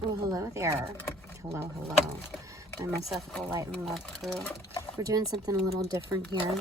Well, hello there. Hello, hello. My most ethical light and love crew. We're doing something a little different here.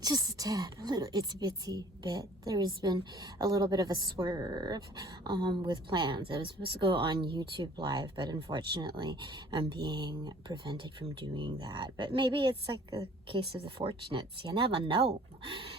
Just a tad, a little itsy bitsy bit. There has been a little bit of a swerve with plans. I was supposed to go on YouTube Live, but unfortunately I'm being prevented from doing that. But maybe it's like a case of the fortunates. You never know.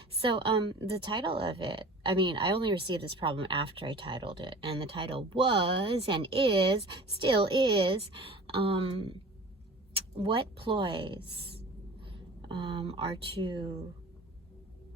So the title of it, I mean, I only received this problem after I titled it. And the title was, and is, still is, what ploys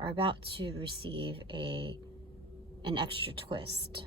are about to receive an extra twist.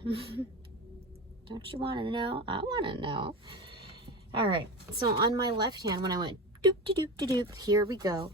Don't you want to know? I want to know. All right. So on my left hand, when I went doop de doop de doop, here we go.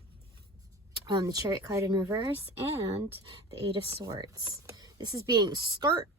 The Chariot card in reverse and the Eight of Swords. This is being stopped,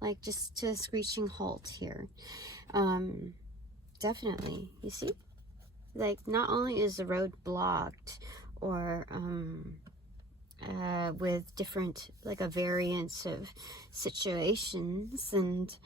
like just to a screeching halt here. Definitely, you see, like not only is the road blocked or with different, like a variance of situations and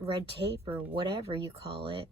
red tape or whatever you call it,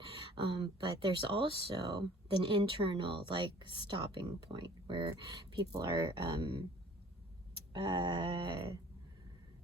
but there's also an internal like stopping point where people are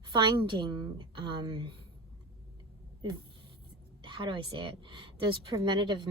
finding how do I say it, those preventative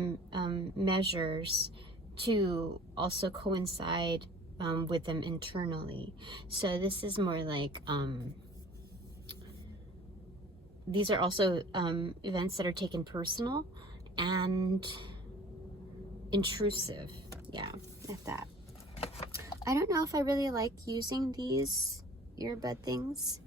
measures to also coincide with them internally. So this is more like these are also events that are taken personal and intrusive. Yeah, like that. I don't know if I really like using these earbud things,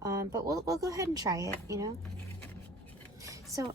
but we'll go ahead and try it, you know. So,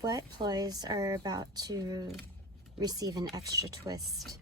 what ploys are about to receive an extra twist?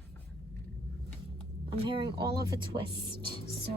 I'm hearing all of a twist. So,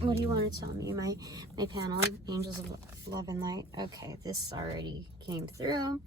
what do you want to tell me? My panel, Angels of Love and Light. Okay, this already came through.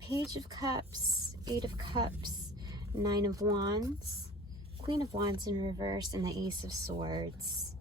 Page of Cups, Eight of Cups, Nine of Wands, Queen of Wands in reverse, and the Ace of Swords.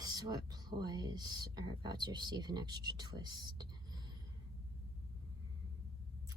So what ploys are about to receive an extra twist?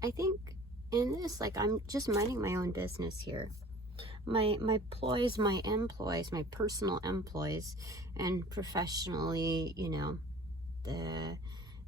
I think in this, like, I'm just minding my own business here. My ploys, my employs, my personal employs, and professionally, you know,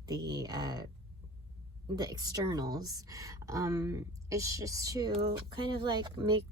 the externals. It's just to kind of like make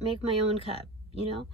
my own cup, you know.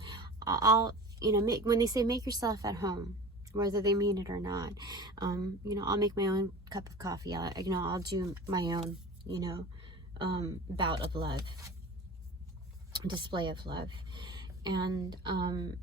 I'll you know, when they say make yourself at home, whether they mean it or not, you know, I'll make my own cup of coffee. You know, I'll do my own, you know, bout of love, display of love. And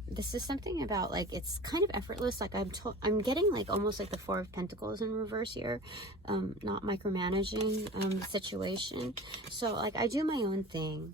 this is something about, like, it's kind of effortless. Like I'm getting like almost like the Four of Pentacles in reverse here, not micromanaging the situation. So like I do my own thing.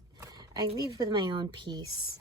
I leave with my own peace.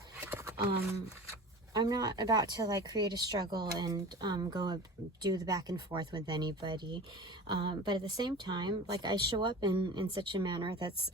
I'm not about to like create a struggle and go do the back and forth with anybody, but at the same time, like I show up in such a manner that's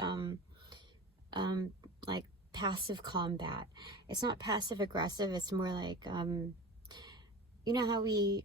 like passive combat. It's not passive aggressive. It's more like you know how we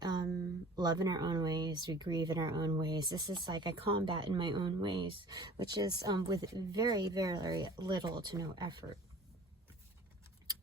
love in our own ways, we grieve in our own ways. This is like I combat in my own ways, which is with very, very little to no effort.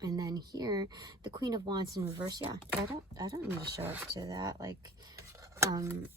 And then here, the Queen of Wands in reverse. Yeah, I don't need to show up to that, like,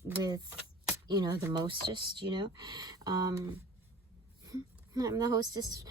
with, you know, the mostest, you know. I'm the hostess,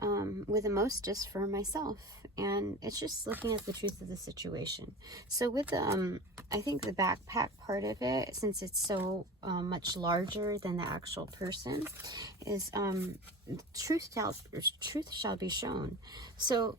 with the mostest for myself. And it's just looking at the truth of the situation. So with, I think the backpack part of it, since it's so much larger than the actual person, is truth shall be shown. So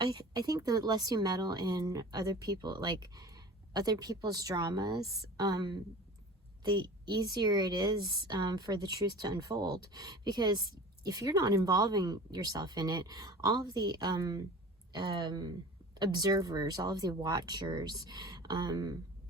I think the less you meddle in other people, like other people's dramas, the easier it is for the truth to unfold. Because if you're not involving yourself in it, all of the observers, all of the watchers,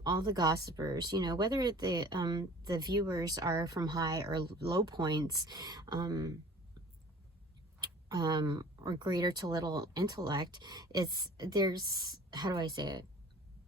all the gossipers, you know, whether the viewers are from high or low points, or greater to little intellect, there's, how do I say it?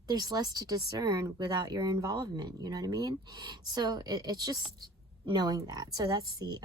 There's less to discern without your involvement, you know what I mean? So it's just knowing that. So that's the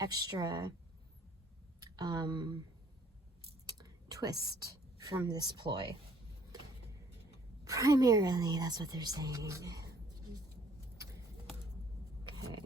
extra twist from this ploy. Primarily, that's what they're saying. Okay.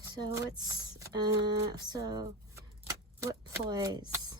So it's so what ploys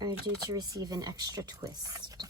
are due to receive an extra twist?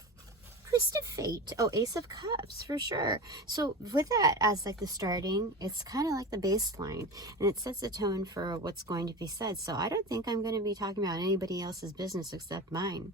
Twist of fate. Oh, Ace of Cups for sure. So with that as like the starting, it's kind of like the baseline, and it sets the tone for what's going to be said. So I don't think I'm going to be talking about anybody else's business except mine.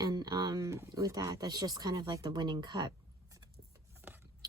And with that, that's just kind of like the winning cup.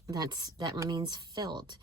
That means filled.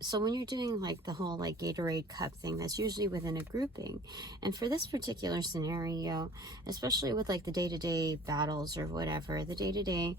So when you're doing like the whole like Gatorade cup thing, that's usually within a grouping. And for this particular scenario, especially with like the day-to-day battles or whatever, the day-to-day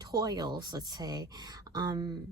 toils, let's say, you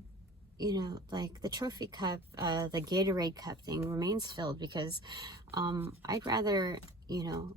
know, like the trophy cup, the Gatorade cup thing remains filled because I'd rather, you know,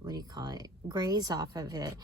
what do you call it, graze off of it,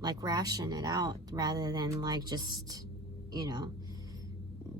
like ration it out rather than like just, you know,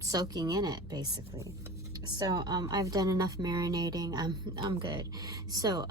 soaking in it basically. So I've done enough marinating. I'm good. So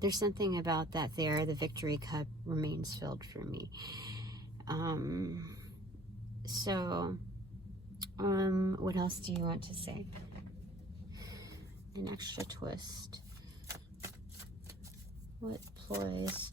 there's something about that there. The victory cup remains filled for me. So what else do you want to say? An extra twist. What ploys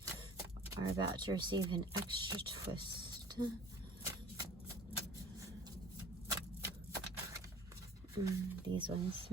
are about to receive an extra twist? These ones.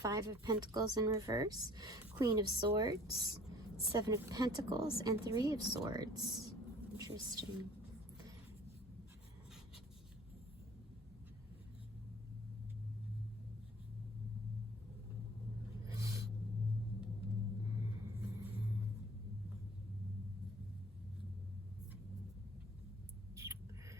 Five of Pentacles in reverse, Queen of Swords, Seven of Pentacles, and Three of Swords. Interesting.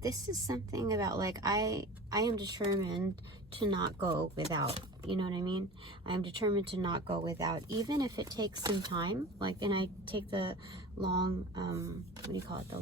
This is something about like I am determined to not go without, you know what I mean? I am determined to not go without, even if it takes some time. Like, and I take the long, what do you call it? The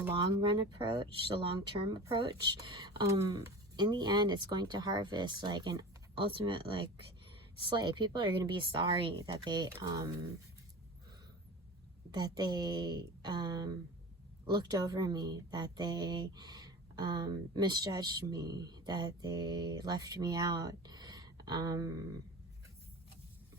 long run approach, the long-term approach. In the end, it's going to harvest like an ultimate like slay. People are going to be sorry that they looked over me, that they misjudged me, that they left me out.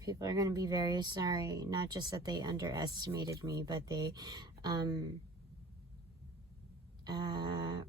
People are going to be very sorry, not just that they underestimated me, but they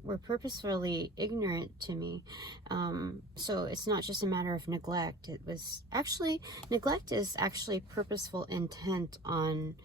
were purposefully ignorant to me. So it's not just a matter of neglect. It was actually, neglect is actually purposeful intent on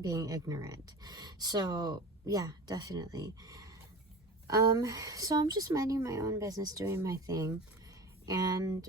being ignorant. So yeah, definitely. So I'm just minding my own business, doing my thing, and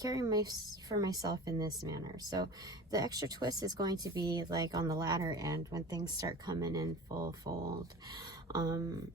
caring for myself in this manner. So the extra twist is going to be like on the latter end when things start coming in full fold. And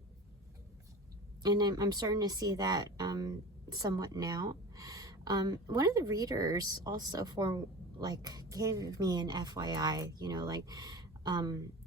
I'm starting to see that somewhat now. One of the readers also gave me an FYI, you know, like,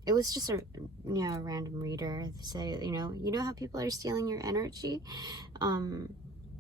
it was just a, you know, a random reader say, you know how people are stealing your energy?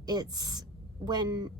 It's when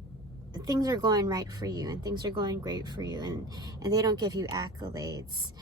things are going right for you and things are going great for you, and they don't give you accolades,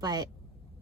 but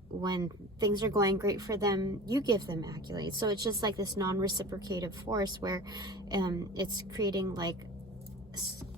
when things are going great for them, you give them accolades. So it's just like this non-reciprocative force where it's creating like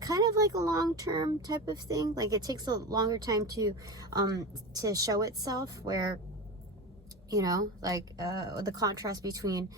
kind of like a long-term type of thing. Like it takes a longer time to show itself, where, you know, like the contrast between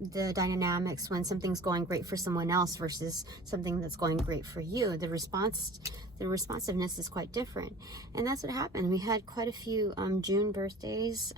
the dynamics when something's going great for someone else versus something that's going great for you. The responsiveness is quite different, and that's what happened. We had quite a few June birthdays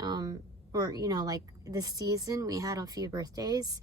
or, you know, like this season, we had a few birthdays,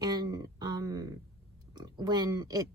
and when it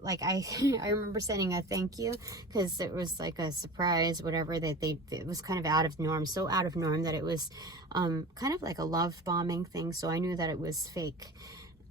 like I remember sending a thank you, because it was like a surprise, whatever, that it was kind of out of norm, so out of norm that it was kind of like a love bombing thing, so I knew that it was fake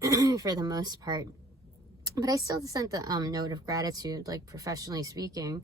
for the most part. But I still sent the note of gratitude, like professionally speaking.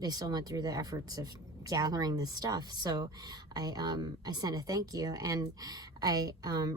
They still went through the efforts of gathering this stuff, so I sent a thank you, and I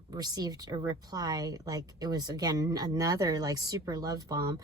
received a reply, like it was again another like super love bomb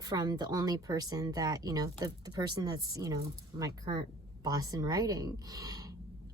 from the only person that, you know, the person that's, you know, my current boss in writing.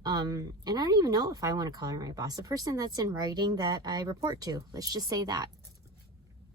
And I don't even know if I want to call her my boss, the person that's in writing that I report to, let's just say that.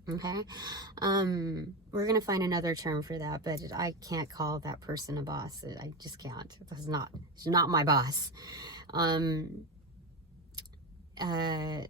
Okay, we're gonna find another term for that, but I can't call that person a boss. I just can't. She's not my boss.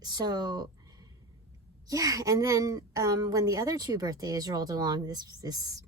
So yeah, and then when the other two birthdays rolled along this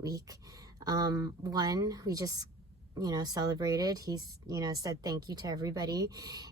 week, one we just, you know, celebrated. He's, you know, said thank you to everybody,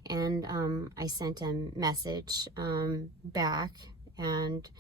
and I sent a message back, and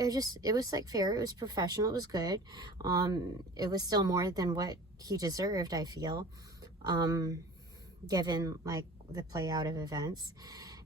it was like fair, it was professional, it was good. It was still more than what he deserved, I feel, given like the play out of events.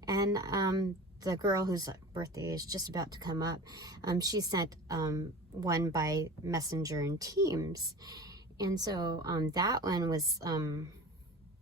And the girl whose birthday is just about to come up, she sent one by Messenger and Teams, and so that one was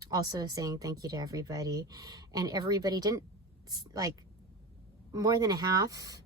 also saying thank you to everybody, and everybody didn't, like, more than a half,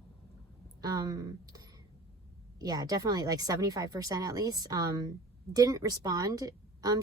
yeah, definitely like 75% at least, didn't respond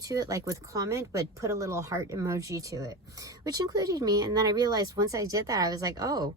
to it, like with comment, but put a little heart emoji to it, which included me. And then I realized once I did that, I was like, oh,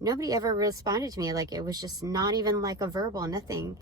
nobody ever responded to me. Like, it was just not even like a verbal, nothing.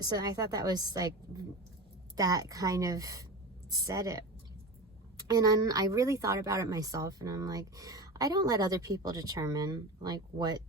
So I thought that was like, that kind of said it. And then I really thought about it myself, and I'm like, I don't let other people determine like what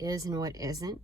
is and what isn't.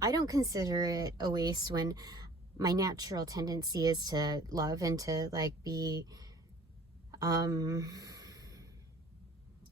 I don't consider it a waste when my natural tendency is to love and to like be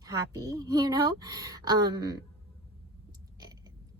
happy, you know,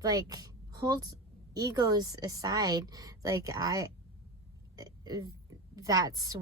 like hold egos aside, like that's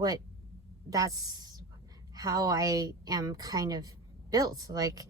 how I am kind of built. Like,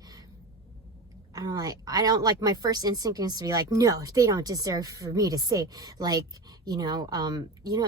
I don't like, my first instinct is to be like, no, they don't deserve for me to say, like, you know,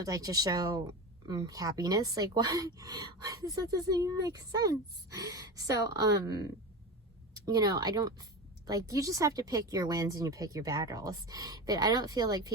like to show happiness. Like, why? That doesn't even make sense. So, you know, I don't, like, you just have to pick your wins and you pick your battles. But I don't feel like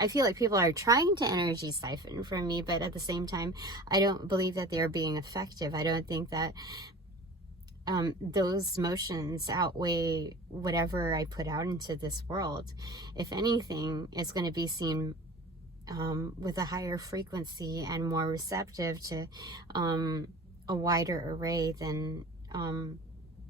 I feel like people are trying to energy siphon from me, but at the same time, I don't believe that they're being effective. I don't think that those motions outweigh whatever I put out into this world. If anything, it's going to be seen with a higher frequency and more receptive to a wider array than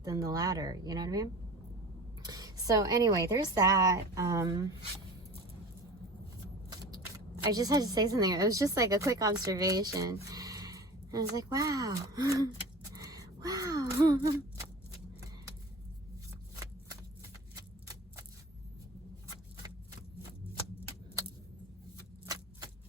the latter. You know what I mean? So anyway, there's that. I just had to say something. It was just like a quick observation. And I was like, wow. Wow.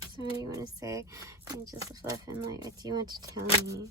So what do you want to say? And just fluff and light. What do you want to tell me?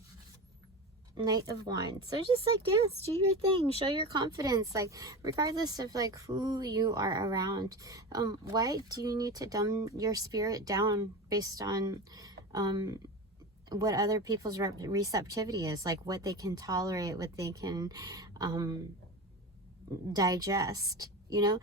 Knight of Wands. So just like dance, do your thing, show your confidence, like regardless of like who you are around. Why do you need to dumb your spirit down based on what other people's receptivity is, like what they can tolerate, what they can digest? You know,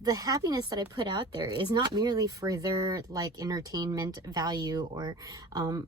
the happiness that I put out there is not merely for their like entertainment value or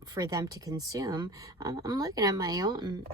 for them to consume. I'm looking at my own,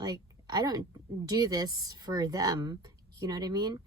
like, I don't do this for them, you know what I mean?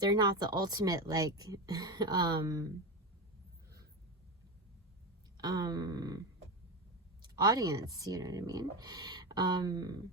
They're not the ultimate like audience, you know what I mean?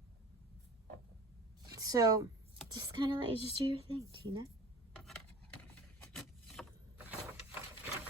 So just kind of like, just do your thing, Tina.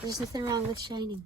There's nothing wrong with shining.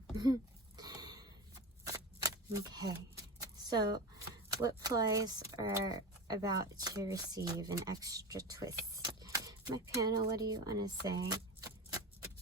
Okay, so what Ploys are about to receive an extra twist. My panel, what do you want to say?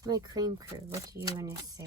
My cream crew, what do you want to say?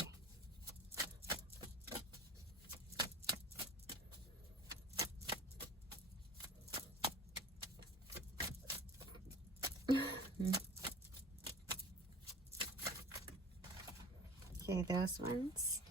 Okay, those ones.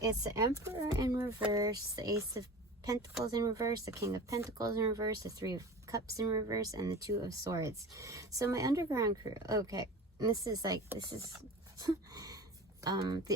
It's the Emperor in reverse, the Ace of Pentacles in reverse, the King of Pentacles in reverse, the Three of Cups in reverse, and the Two of Swords. So my underground crew, okay, and this is the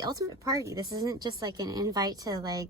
ultimate party. This isn't just like an invite to like,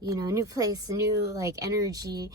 you know, new place, new like energy.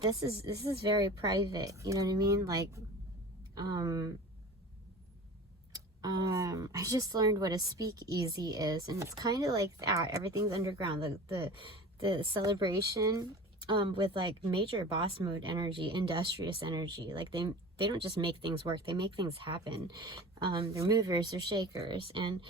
This is very private, you know what I mean? Like, I just learned what a speakeasy is, and it's kind of like that. Everything's underground. The celebration, with like major boss mode energy, industrious energy. Like they don't just make things work; they make things happen. They're movers, they're shakers, and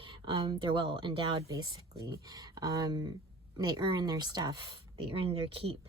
they're well endowed. Basically, they earn their stuff. They earn their keep.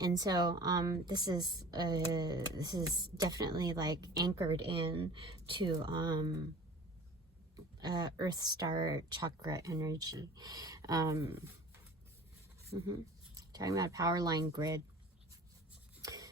And so this is definitely like anchored in to Earth Star chakra energy. Talking about power line grid.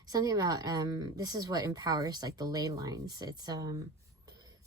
Something about this is what empowers like the ley lines. It's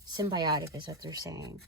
symbiotic is what they're saying.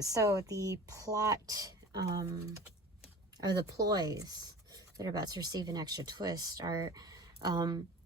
So the plot or the ploys that are about to receive an extra twist are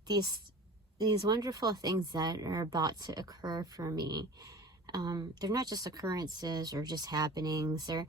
these wonderful things that are about to occur for me. They're not just occurrences or just happenings. They're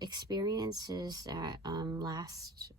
experiences that last.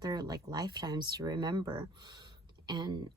They're like lifetimes to remember. And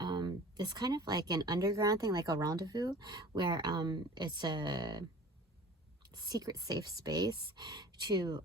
it's kind of like an underground thing, like a rendezvous, where it's a secret safe space to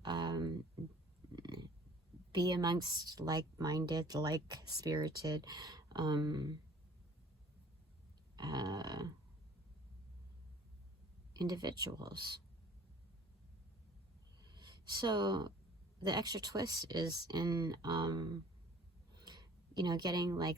be amongst like-minded, like-spirited individuals. So the extra twist is in you know, getting like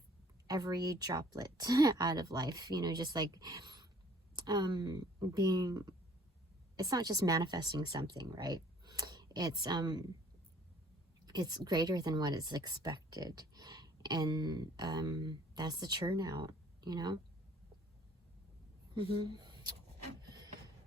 every droplet out of life, you know, just like it's not just manifesting something, right? It's greater than what is expected, and that's the turnout, you know.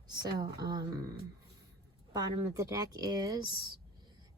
So bottom of the deck is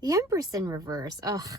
the Empress in reverse. Oh,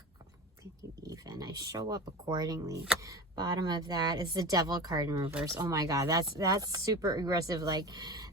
even I show up accordingly. Bottom of that is the Devil card in reverse. Oh my god, that's super aggressive. Like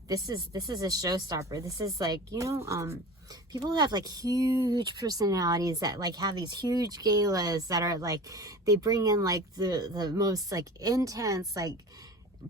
this is a showstopper. This is like, you know, people who have like huge personalities that like have these huge galas that are like, they bring in like the most like intense like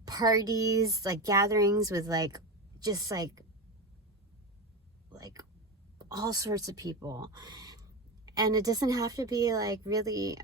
parties, like gatherings with like just like all sorts of people. And it doesn't have to be like really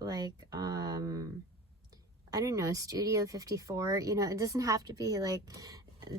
like I don't know, Studio 54, you know, it doesn't have to be like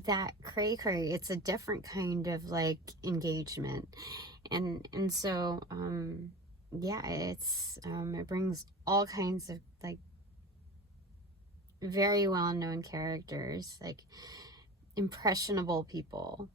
that cray. It's a different kind of like engagement, and so yeah, it's it brings all kinds of like very well-known characters, like impressionable people.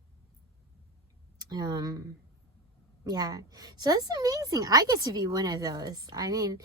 Yeah, so that's amazing. I get to be one of those. I mean,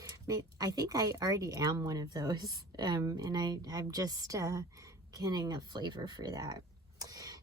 I think I already am one of those, and I'm just getting a flavor for that.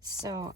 So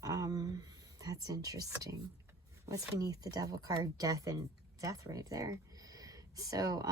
that's interesting. What's beneath the Devil card? Death right there. So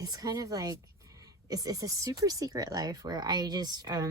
it's kind of like it's a super secret life where I just out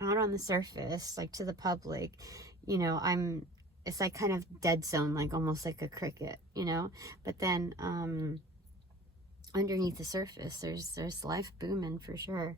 on the surface, like to the public, you know, it's like kind of dead zone, like almost like a cricket, you know. But then underneath the surface, there's life booming for sure.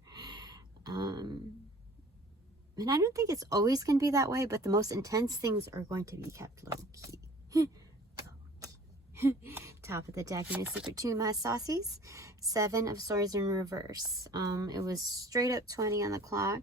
And I don't think it's always going to be that way, but the most intense things are going to be kept low-key. Top of the deck, no secret to my saucies. 7 of Swords in reverse. It was straight up 20 on the clock.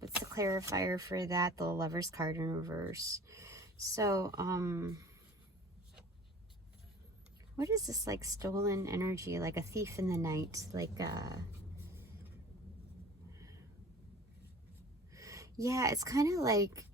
What's the clarifier for that? The Lover's card in reverse. So, what is this, like, stolen energy? Like a thief in the night? Like, yeah, it's kind of like,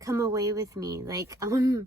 come away with me. Like, yeah,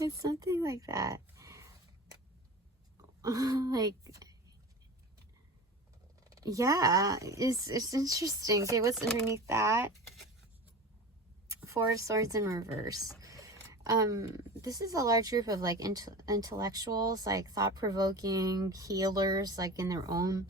it's something like that. Like, yeah, it's interesting. Okay, what's underneath that? 4 of Swords in reverse. This is a large group of, like, intellectuals, like thought-provoking healers, like in their own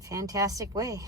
fantastic way.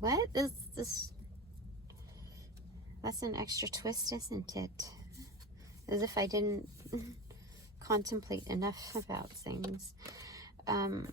What is this? That's an extra twist, isn't it? As if I didn't contemplate enough about things. But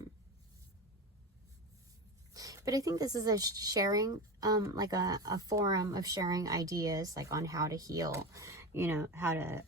I think this is a sharing, like a forum of sharing ideas, like on how to heal, you know, how to,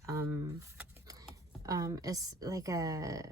it's like a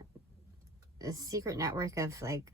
secret network of, like,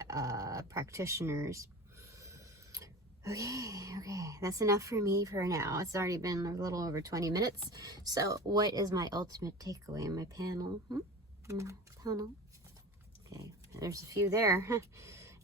practitioners. Okay, that's enough for me for now. It's already been a little over 20 minutes. So what is my ultimate takeaway in my panel? Panel. Okay, there's a few there.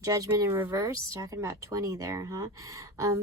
Judgment in reverse, talking about 20 there, huh?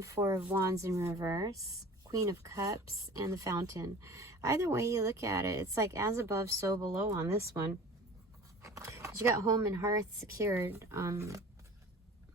4 of Wands in reverse, Queen of Cups, and the Fountain. Either way you look at it, it's like as above, so below on this one. You got home and hearth secured,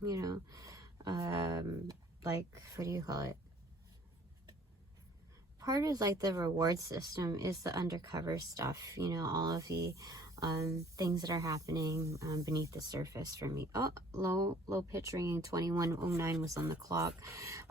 you know, like, what do you call it? Part of, like, the reward system is the undercover stuff, you know, all of the things that are happening beneath the surface for me. Oh, low pitch ringing, 2109 was on the clock.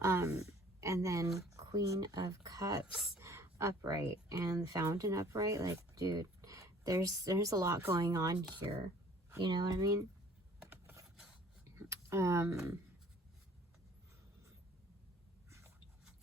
And then Queen of Cups upright and the Fountain upright. Like, dude, there's a lot going on here. You know what I mean?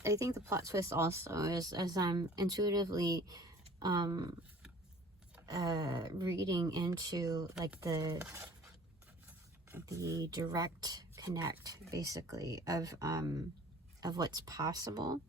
I think the plot twist also is, as I'm intuitively reading into, like, the direct connect, basically, of what's possible.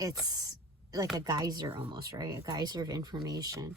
It's like a geyser almost, right? A geyser of information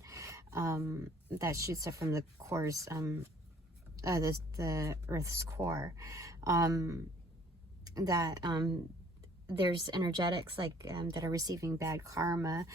that shoots up from the core's the Earth's core. That there's energetics, like, that are receiving bad karma,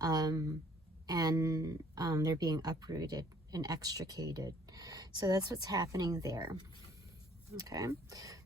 and they're being uprooted and extricated. So that's what's happening there. Okay,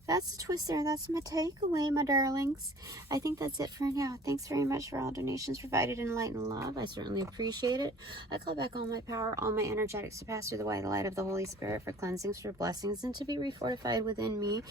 that's the twist there. That's my takeaway, my darlings. I think that's it for now. Thanks very much for all donations provided in light and love. I certainly appreciate it. I call back all my power, all my energetics to pass through the white light of the Holy Spirit for cleansings, for blessings, and to be refortified within me,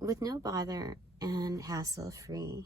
with no bother and hassle-free,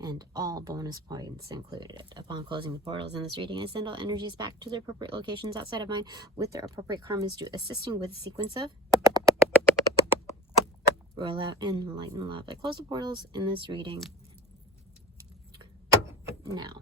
and all bonus points included. Upon closing the portals in this reading, I send all energies back to their appropriate locations outside of mine with their appropriate karmas due, assisting with the sequence of roll out in light and love. I close the portals in this reading now.